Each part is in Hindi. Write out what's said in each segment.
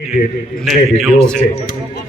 नेवी की ओर से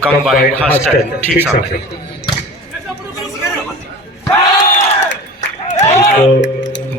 कंबाइंड हॉस्टल ठीक सामने एक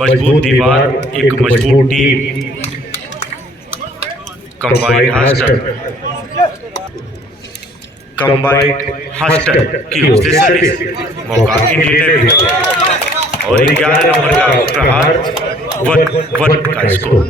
मजबूत दीवार, एक मजबूत टीम। कंबाइंड हॉस्टल की ओर से सर्विस, मौका इंडियन नेवी और 11 नंबर का प्रहार, 1-1 का स्कोर।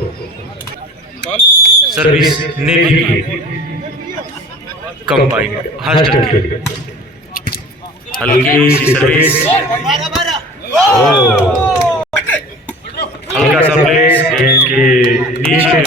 सर्विस नेवी की कंबाइंड हॉस्टल के लिए हल्की सी सर्विस, हल्का सा प्लेस गेंद के नीचे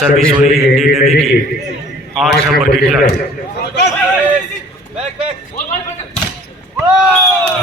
सर्विस हो रही है इंडियन नेवी की 8 नंबर की खिलाड़ी,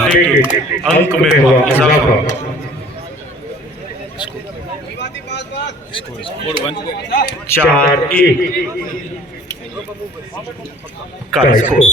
लेकिन अंक में हुआ इजाफा। 4-1 का स्कोर।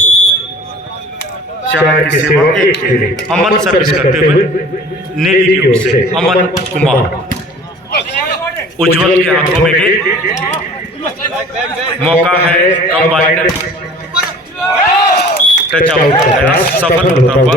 4 की सेवा 1 के लिए अमन सर्विस करते हुए नेवी की ओर से अमन कुमार, उज्जवल के हाथों में गेंद, मौका है कंबाइंड टच आउट का प्रयास सफल होता हुआ।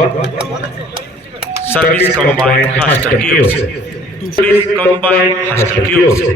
सर्विस कंबाइंड हॉस्टल की ओर से, कंबाइंड हॉस्टल की ओर से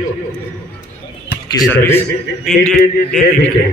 की सर्विस इंडियन नेवी के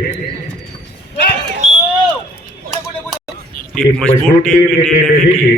एक मजबूत टीम इंडियन नेवी की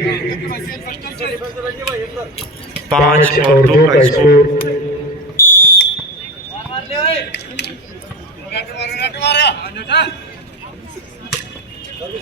5-2 का स्कोर।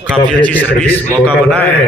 काफी अच्छी सर्विस, मौका बना है,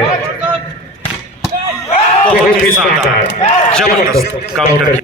बहुत ही शानदार जबरदस्त काउंटर।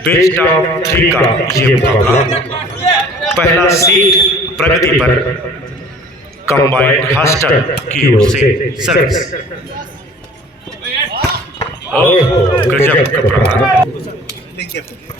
बेस्ट ऑफ 3 का ये मुकाबला, पहला सीट प्रगति पर कंबाइंड हॉस्टल की ओर से सर्विस। गजब का प्रहार,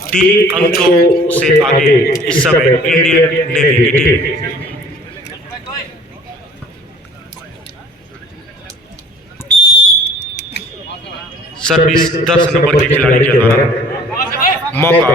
3 अंकों से आगे इस समय इंडियन नेवी की टीम। सर्विस 10 नंबर के खिलाड़ी के द्वारा, मौका,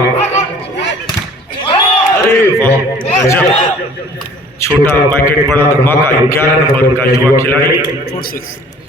अरे वाह गजब, छोटा पैकेट बड़ा धमाका। 11 नंबर का युवा खिलाड़ी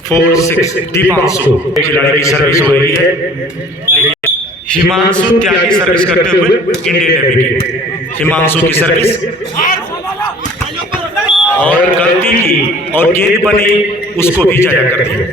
4-6 दीपांशु खिलाड़ी की सर्विस हो रही है। हिमांशु त्यागी सर्विस करते हुए इंडियन नेवी की, हिमांशु की सर्विस और गलती की और गेंद बनी, उसको भी जाया कर दिया।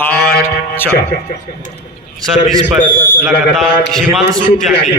8-4 सर्विस पर लगातार हिमांशु त्यागी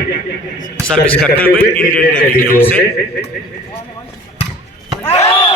सर्विस करते हुए इंडियन नेवी की ओर से।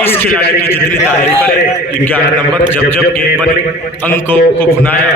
इस खिलाड़ी की जितनी तारीफ करें 11 नंबर, जब जब गेंद बने अंकों को भुनाया,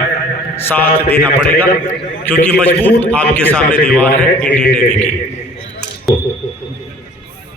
साथ देना पड़ेगा, क्योंकि मजबूत आपके सामने दीवार है इंडियन नेवी की।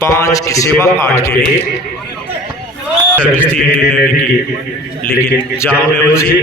5 की सेवा 8 के लिए सर्विस थी इंडियन नेवी की, लेकिन जाओ लेवल जी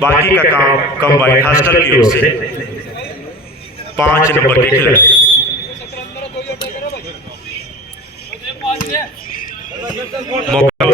बाकी का काम कंबाइंड हॉस्टल की ओर से 5 नंबर के खिलाड़ी। मौका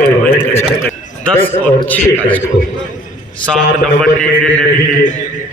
10 और 6 का स्कोर। 7 नंबर के इंडियन नेवी की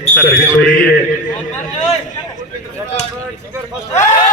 सर्विस हो रही है,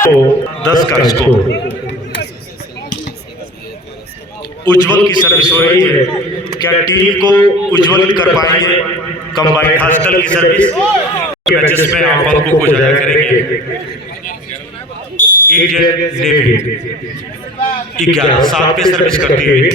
तो 10 का स्कोर। उज्जवल की सर्विस हो रही है, क्या टीम को उज्जवल कर पाएंगे कंबाइंड हॉस्टल की सर्विस, जिसमें आप अंकों को जाया करेंगे। इंडियन नेवी 11-7 पे सर्विस करती हुई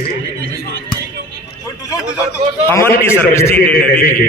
अमन की सर्विस थी इंडियन नेवी की,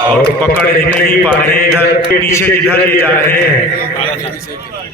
और पकड़ नहीं पा रहे हैं, इधर पीछे जिधर ये जा रहे हैं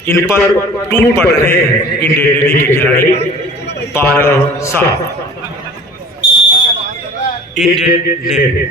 इन पर टूट पड़ रहे हैं इंडियन नेवी के खिलाड़ी। 12-7 इंडियन नेवी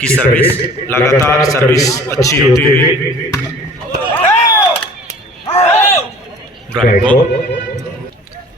की सर्विस, लगातार सर्विस अच्छी होती हुई ड्राइव बॉल।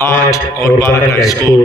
8 और 12 का स्कोर।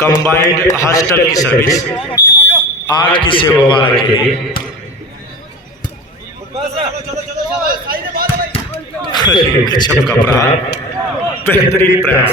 कंबाइंड हॉस्टल की सर्विस 8 की सेवा 12 के लिए। गजब का प्रहार, बेहतरीन प्रयास,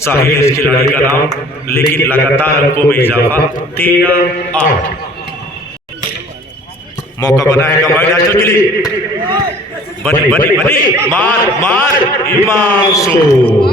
साहिल इस खिलाड़ी का नाम, लेकिन लगातार अंकों में इजाफा। 13-8 मौका बना है कंबाइंड हॉस्टल के लिए। बनी बनी बनी, मार मार, हिमांशु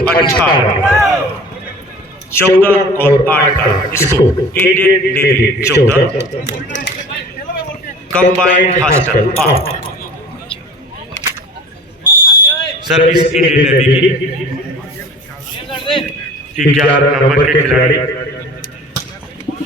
18, 14 और 8 का score. Indian navy 14, combined hostel 8। Service Indian navy की 11 नंबर के खिलाड़ी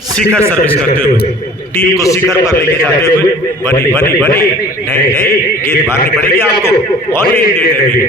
शिखर सर्विस करते हुए टीम को शिखर पर लेके जाते हुए, बनी बनी बनी, नहीं नहीं, गेंद मारनी पड़ेगी आपको। और ये इंडियन नेवी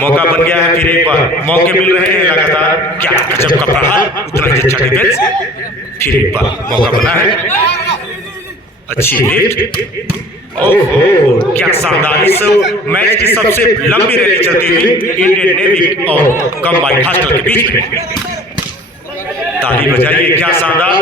मौका बन गया है, फिर एक बार मौके मिल रहे हैं लगातार। क्या गजब का प्रहार, उतना ही अच्छा डिफेंस, फिर एक बार मौका बना है, अच्छी लिफ्ट। ओहो क्या शानदार, इस मैच की सबसे लंबी रैली चलती हुई इंडियन नेवी और कंबाइंड हॉस्टल के बीच में। ताली बजाइए, क्या शानदार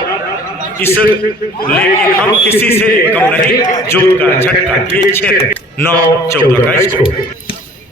इस, लेकिन हम किसी से कम नहीं, जो का झटका ये क्षेत्र। 9-14 का स्कोर,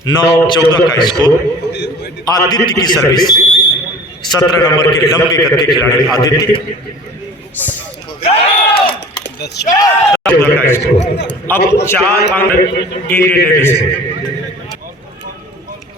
9-14 का स्कोर। आदित्य की सर्विस, 17 नंबर के लंबे कद के खिलाड़ी आदित्य, 14 का स्कोर। अब 4 अंक इंडियन नेवी से।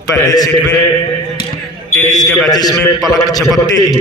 पहले सेट में टेनिस के मैचेस में पलक झपकते ही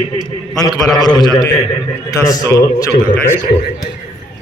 अंक बराबर हो जाते हैं। 10-14 का स्कोर।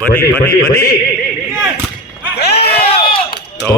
बनी बनी बनी, तो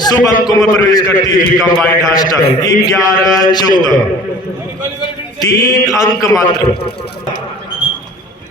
शुभ अंकों में प्रवेश करती हुई कंबाइंड हॉस्टल 11-14, 3 अंक मात्र।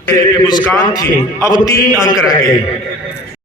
चेहरे पे मुस्कान थी, अब 3 अंक रह गए।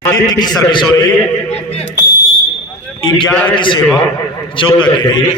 आदित्य की सर्विस हो रही है, 11 की सेवा 14 के लिए।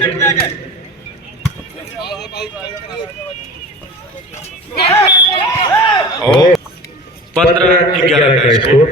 15-11 का स्कोर।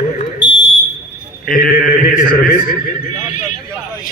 इंडियन नेवी की सर्विस,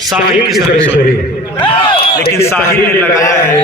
साहिल की सर्विस हो रही है, लेकिन साहिल ने लगाया है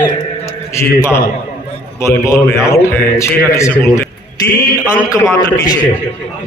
ये बॉल में आउट है। 6 रन से बोलते हैं। 3 अंक मात्र पीछे,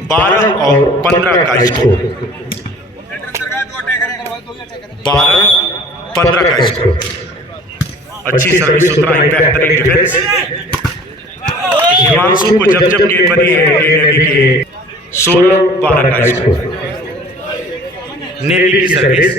12 और 15 का स्कोर। 12-15 का स्कोर। अच्छी सर्विस, उतना ही बेहतरीन डिफेंस। हिमांशु को जब जब गेंद बनी है इंडियन नेवी की, 16-12 का स्कोर। नेवी की सर्विस,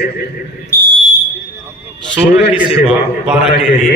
16 की सेवा 12 के लिए,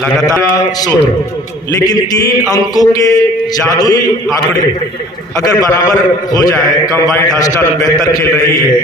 लगातार 16। लेकिन 3 अंकों के जादुई आंकड़े अगर बराबर हो जाए, कंबाइंड हॉस्टल बेहतर खेल रही है,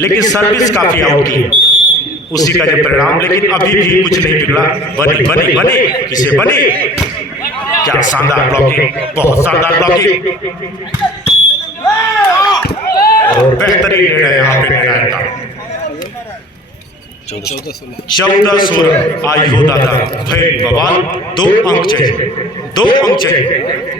लेकिन सर्विस काफी आउट की, उसी का ये परिणाम। लेकिन अभी भी कुछ नहीं बिगड़ा। बनी बनी बनी, किसे बनी, क्या शानदार ब्लॉकिंग, बहुत शानदार ब्लॉकिंग और बेहतरीन निर्णय यहाँ पे निर्णय का। 14-16 आई हो दादा भाई बवाल। 2 अंक चाहिए, 2 अंक चाहिए।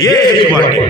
ये है युवा टीम,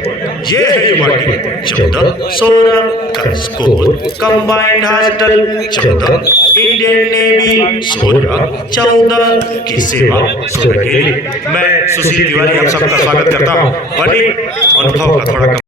ये है युवा टीम। 14-16 का score. Combined hostel 14, Indian navy 16-14 की सेवा 16 के लिए। मैं सुशील तिवारी आप सबका स्वागत करता हूँ। बनी अनुभव का थोड़ा कम।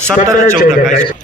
17-14 का score.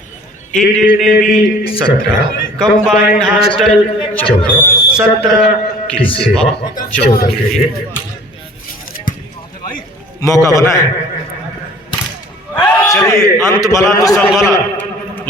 Indian navy 17, combined hostel 14, 17 की सेवा 14 के लिए। मौका बना है, चलिए अंत भला तो सब भला,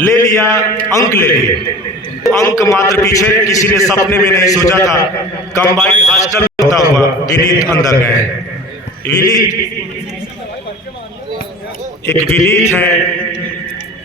ले लिया, अंक ले लिए। अंक मात्र पीछे, किसी ने सपने में नहीं सोचा था कंबाइंड हॉस्टल होता हुआ विनीत अंदर गए। विनीत, एक विनीत है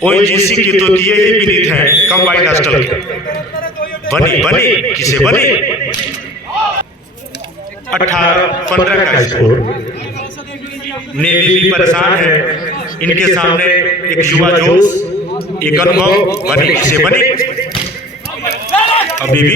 ओएनजीसी की, तो ये ही विनीत है कंबाइंड हॉस्टल के। बनी बनी, किसे बनी। 18-15 का स्कोर। नेवी भी परेशान है, इनके सामने एक युवा जोश, एक अनुभव। बनी, किसे बनी। अभी भी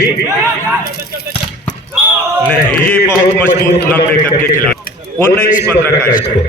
नहीं, ये बहुत मजबूत लंबे करके खिलाड़ी। 19-15 का स्कोर।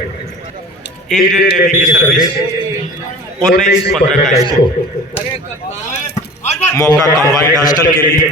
इंडियन नेवी की सर्विस, 19-15 का स्कोर। मौका कंबाइंड हॉस्टल के लिए।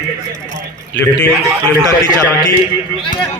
लिफ्टर की चालाकी,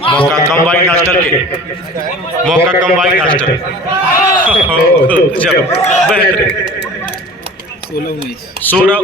मौका कंबाइंड हॉस्टल के, मौका कंबाइंड हॉस्टल। जब बेहतर 16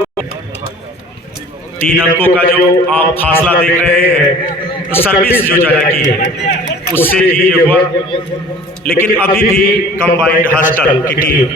3 अंकों का जो आप फासला देख रहे हैं, सर्विस जो ज्यादा की है उससे ही ये हुआ। लेकिन अभी भी कंबाइंड हॉस्टल की टीम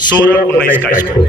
16-19 का स्कोर।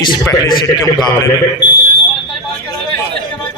इस पहले सेट के मुकाबले में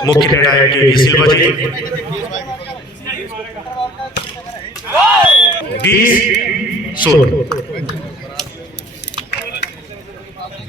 मुख्य निर्णायक की विसिल बजी।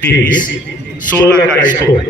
20-16 का स्कोर।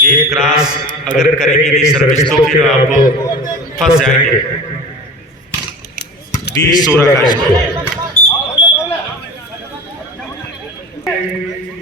गेंद क्रॉस अगर करेंगे नहीं सर्विस तो फिर आप फंस जाएंगे। 20-16 का स्कोर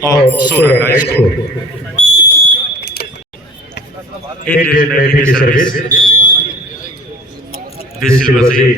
और 16 का स्कोर। इंडियन नेवी की सर्विस विसिल बजी।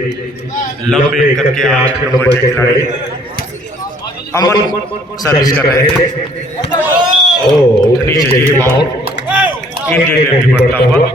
लंबे करके 8 नंबर के खिलाड़ी अमन सर्विस कर रहे थे। उठनी चाहिए बाउंड। इंडियन नेवी बढ़ता हुआ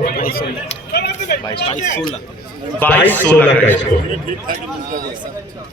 22-16 का स्कोर।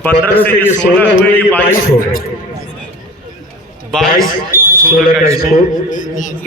15 से ये 16 हुए, ये 22 हो गए। 22-16 का स्कोर।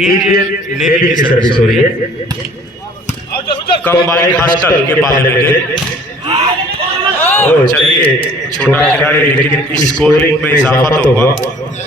इंडियन नेवी की सर्विस हो रही है। कंबाइंड हॉस्टल के पाले में चलिए छोटा खिलाड़ी लेकिन स्कोरिंग में इजाफा तो हुआ।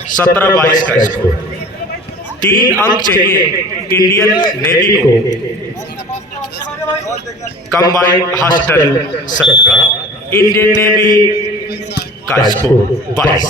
17-22 का स्कोर। 3 अंक चाहिए इंडियन नेवी को। कंबाइंड हॉस्टल 17, इंडियन नेवी का स्कोर 22।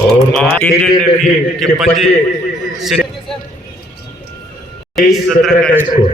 और इंडियन नेवी के पंजे से 23-17 का स्कोर।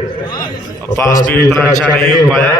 पास भी उतना अच्छा नहीं हो पाया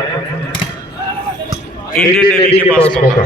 इंडियन नेवी के पास मौका।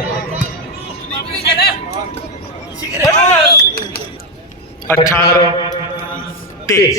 18-23।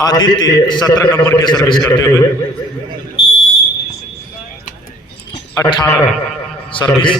आदित्य 17 नंबर के सर्विस करते हुए 18 सर्विस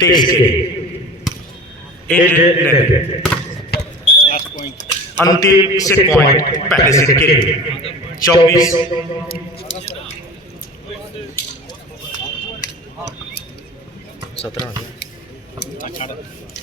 23 के इंडियन नेवी। अंतिम सेट पॉइंट पहले सेट के लिए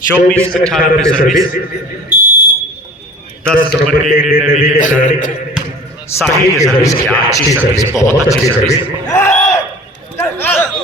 24-18 पे सर्विस। 10 नंबर के इंडियन नेवी के खिलाड़ी साहिल की सर्विस। क्या अच्छी सर्विस, बहुत अच्छी सर्विस।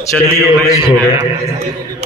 चलिए 19 हो गया।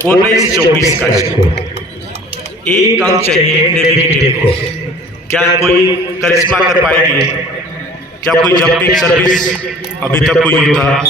19-24 का स्कोर। 1 अंक चाहिए नेवी की टीम को। क्या कोई करिश्मा कर पाएगी? क्या कोई जंपिंग सर्विस अभी तक कोई था?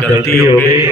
गलती हो गई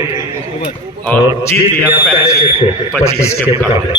और जीत लिया पहले सेट को 25 के मुकाबले।